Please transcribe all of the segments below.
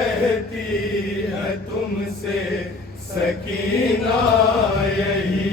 कहती है तुमसे सकीना यही।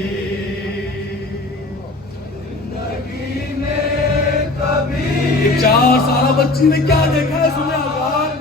जिंदगी में कभी 4 साल बच्ची ने क्या देखा है सुने आजाद,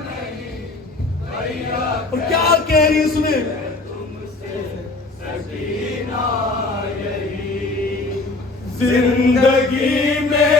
और क्या कह रही है सुने। तुमसे सकीना यही। जिंदगी में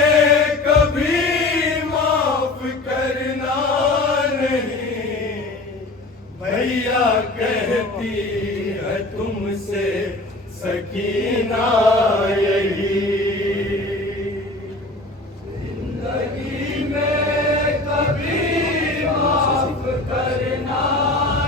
कभी माफ करना नहीं, भैया कहती है तुमसे सकीना यही। जिंदगी में कभी माफ करना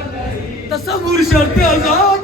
नहीं। तसव्वुर शर्ते आजाद,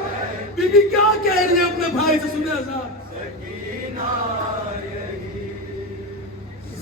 बीबी क्या कह रही है अपने भाई से सुने आजाद।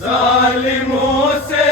जालिमों से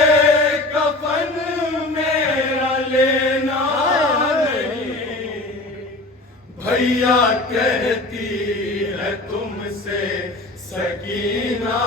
कफन मेरा लेना नहीं, भैया कहती है तुमसे सकीना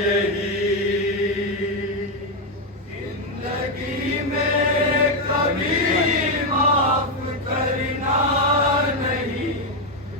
यही। जिंदगी में कभी माफ करना नहीं,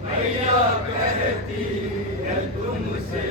भैया कहती है तुमसे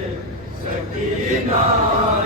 सकीना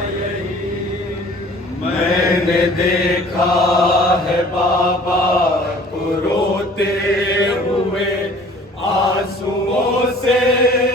यही। मैंने देखा है बाबा को रोते हुए, आंसुओं से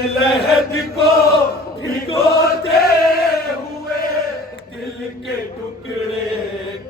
लहद को भिगोते हुए, दिल के टुकड़े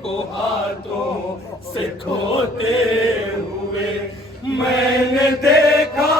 को हाथों से खोते हुए। मैंने देखा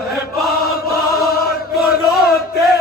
है बाबा को रोते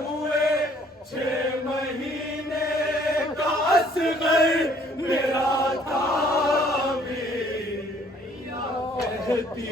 हुए, 6 महीने का असगर मेरा था भी, कहती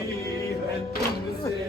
है तुमसे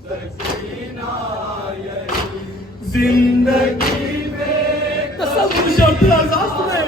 सकीना यही। जिंदगी में तसव्वुर शर्ते आजाद सुने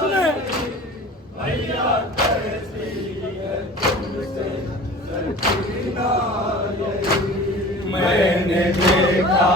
सुने। भैया कहती है तुमसे सकीना यही। मैंने देखा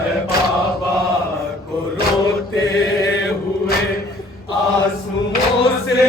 है बाबा को रोते हुए, आंसुओं से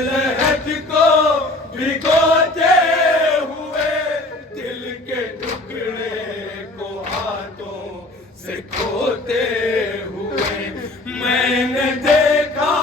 लहद को भिगोते हुए, दिल के टुकड़े को हाथों से खोते हुए। मैंने देखा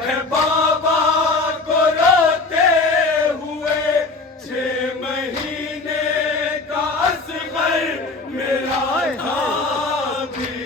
है बाबा को रोते हुए, 6 महीने का असगर मेरा था भी।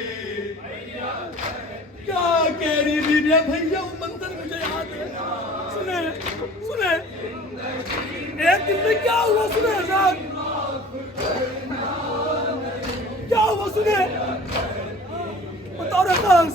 क्या कह रही बीबी है भैया, वो मंत्र मुझे याद है। सुने सुने, एक दिन में क्या हुआ सुने आजाद, क्या हुआ सुने, बताओ रे खास।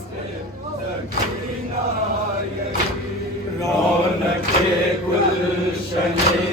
रौनके गुलशने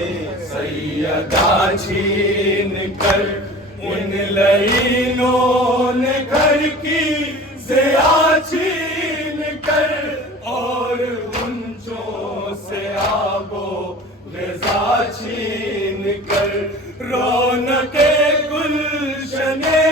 सैयदा छीन कर, उन लईनों ने घर की ज़िया छीन कर, और उनचों से आबो ग़िज़ा छीन कर। रौनके गुलशने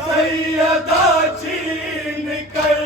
सैयदा छीन कर,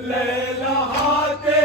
लहलहाते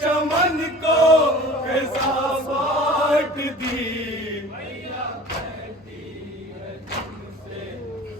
चमन को ग़िज़ा बाँट दी। भैया कहती है तुमसे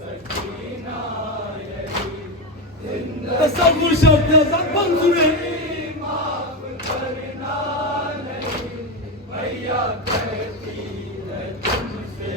सकीना यही। तसव्वुर शर्ते आजाद बंद सुने। माफ करना नहीं, भैया कहती है तुमसे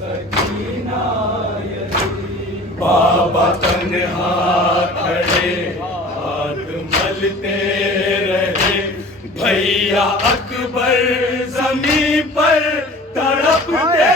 सकीना यही। बाबा तन्हा खड़े हाथ मलते रहे, भैया अकबर जमी पर तड़पते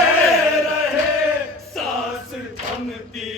रहे। सांस थमती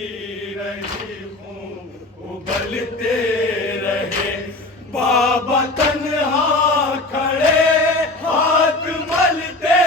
रही हूँ उबलते रहे, बाबा तन्हा खड़े हाथ मलते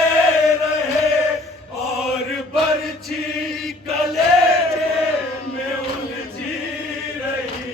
रहे, और बरछी कलेजे में उलझी रही।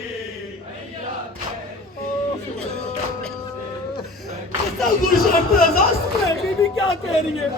तसव्वुर शर्ते आजाद सुने, बीबी क्या कह रही है,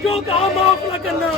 क्यों कहा माफ न करना।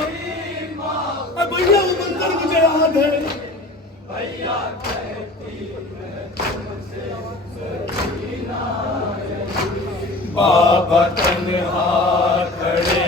भैया वो मंत्र मुझे याद है। भैया कहती है तुमसे सकीना यही। बाबा तन्हा खड़े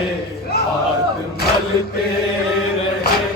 हाथ मलते रहे,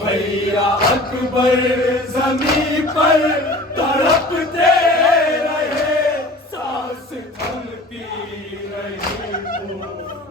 भैया अकबर जमीन पर तड़पते रहे, सांस थमती रही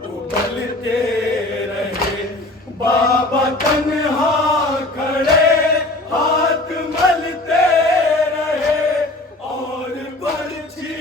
उबलते रहे, बाबा तन्हा खड़े हाथ मलते रहे, और बरछी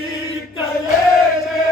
कलेजे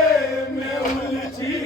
में उलझी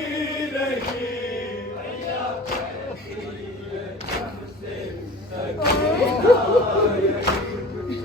रही। भैया कहती है तुमसे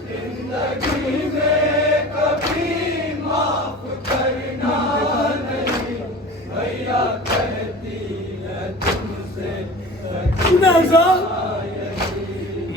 जिंदगी में कभी माफ करना नहीं, भैया कहती है तुमसे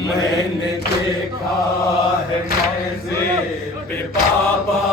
मैंने देखा है मौजे पे बाबा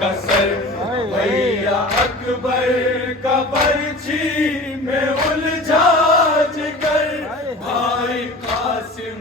का सर, भैया अकबर का बरछी में उलझा जिगर, भाई कासिम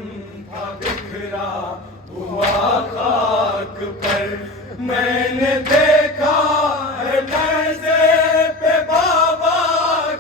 था बिखरा हुआ खाक पर, मैंने देखा है मौजे पे बाबा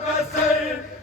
का सर,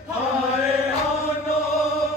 हाय आनो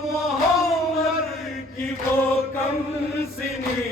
मोहम्मद की वो कम सिनी।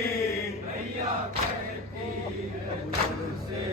भैया कहती है तुमसे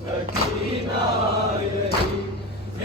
सकीना यही,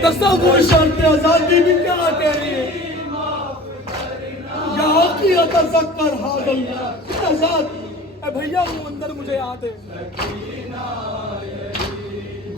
तस्वुर शांति आजादी भी क्या कह रही है, यहाँ की अतज़क्कर हाज़ल आजाद भैया वो अंदर मुझे याद है।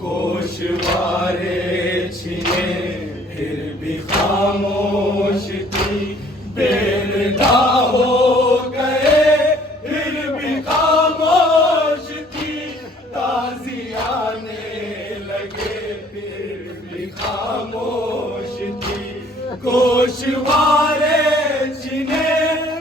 गोशवारे छीने फिर भी खामोश थी, बेरदा हो गए फिर भी खामोश थी, ताज़ियाने लगे फिर भी खामोश थी, गोशवारे छीने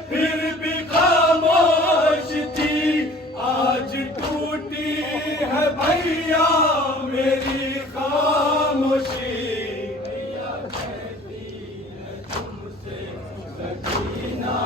फिर भी खामोश थी, आज टूटी है भैया मेरी खामोशी। भैया कहती है तुमसे सकीना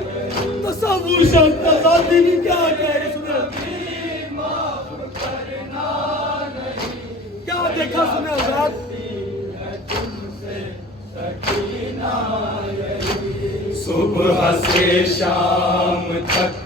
यही, तस्वुर शांति आजादी भी क्या कह रही सुने, माफ करना नहीं, क्या देखा सुने आजाद, तुमसे सकीना यही, सुबह से शाम तक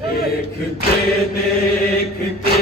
देखते देखते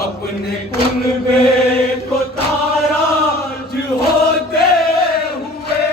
अपने कुनबे को ताराज होते हुए,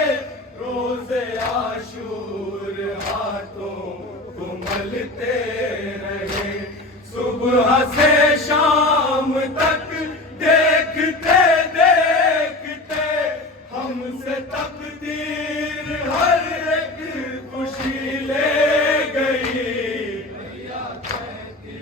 रोज़े आशूर हाथों को मलते रहे, सुबह से शाम तक देखते देखते हमसे तकदीर हर एक खुशी ले गई। भैया कहती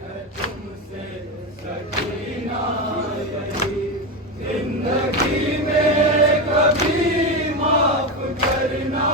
है तुमसे सकीना यही, जिंदगी में कभी माफ करना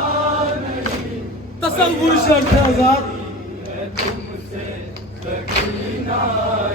नहीं, तस्वुर शांति आजाद तुमसे सकीना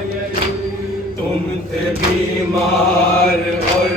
यही, तुम थे बीमार और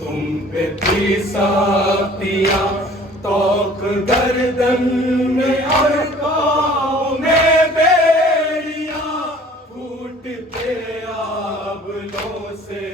तुम पे थी साथियां, तौक गर्दन में और पाँव में बेड़ियां, फूटते आबलों से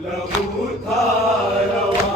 लहू था रवा,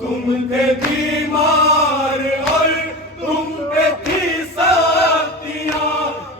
तुम थे बीमार और तुम पे थी साथियां,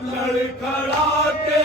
लड़खड़ाते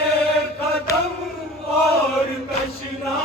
कदम और तशना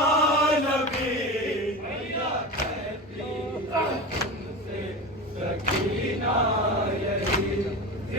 लगी। भैया कहती है तुमसे सकीना यही,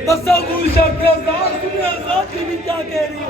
तस्वुर शांति आजाद सुने आजादी भी क्या कह रही है,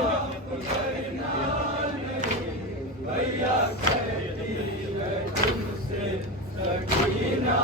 भैया कहती है तुमसे सकीना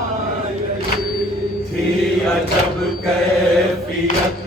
यही, थी अजब कैफियत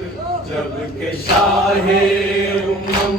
जब के शाहे उम्म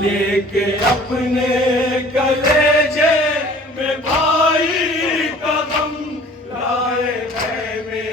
लेके अपने कलेजे में भाई का गम, लाए खेमे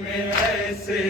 में ऐसे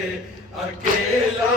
अकेला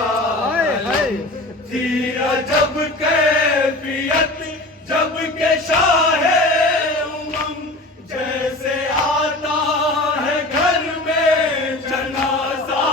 थी अजब कैफियत जब के शाहे उम्म, जैसे आता है घर में जनाजा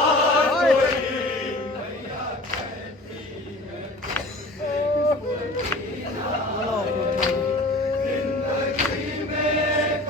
कोई। भैया कहती है जिंदगी में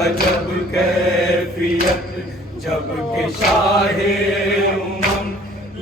अजब कैफियत जब के शाहे उमम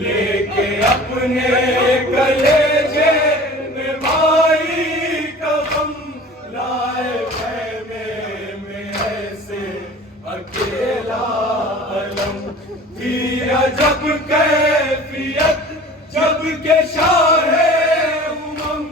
लेके अपने कलेजे में माई का गम लाए खैमे में ऐसे अकेला अलम थी अजब कैफियत जब के शाहे उमम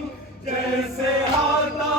जैसे आता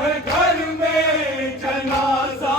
है घर में जनाजा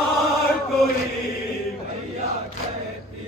कोई भैया कहती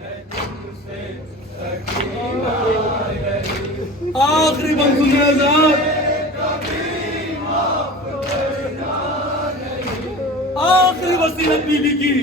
है तुमसे सकीना यही आखिरी मंजूर आजाद आखिरी वसीयत बीवी की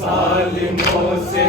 जालिमों से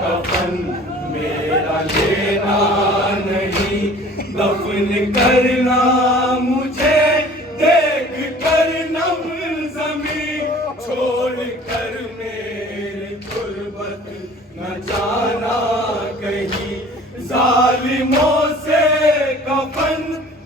कफन मेरा लेना नहीं दफन करना मुझे देख कर नम ज़मीं छोड़ कर मेरी गुर्बत न जाना कहीं जालिमों से कफन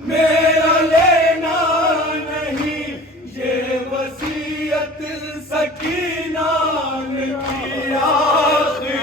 मेरा लेना नहीं ये वसीयत सकीना ने की आखिरी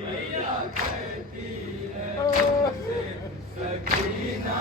भैया कहती है तुमसे सकीना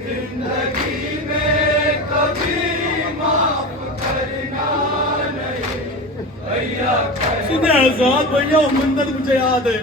जिंदगी में कभी माफ करना नहीं भैया सुने आजाद भैया वो मंजर मुझे याद है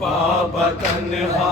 बाबा तन्हा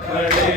खड़े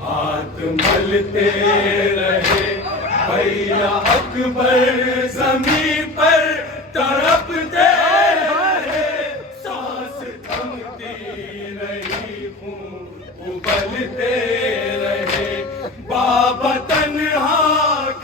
हाथ मलते रहे भैया अकबर जमीन पर तड़पते रहे सांस थमती रही खून उबलते रहे बाबा तन्हा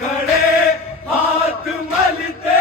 खड़े हाथ मलते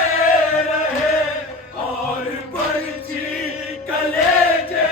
रहे और पर्ची कलेजे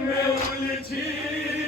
में उलझी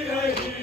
रही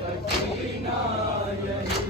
सकीना यही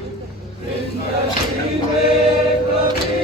जिंदगी में कभी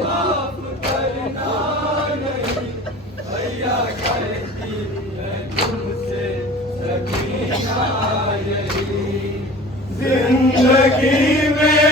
माफ करना नहीं भैया कहती है तुमसे सकीना यही जिंदगी में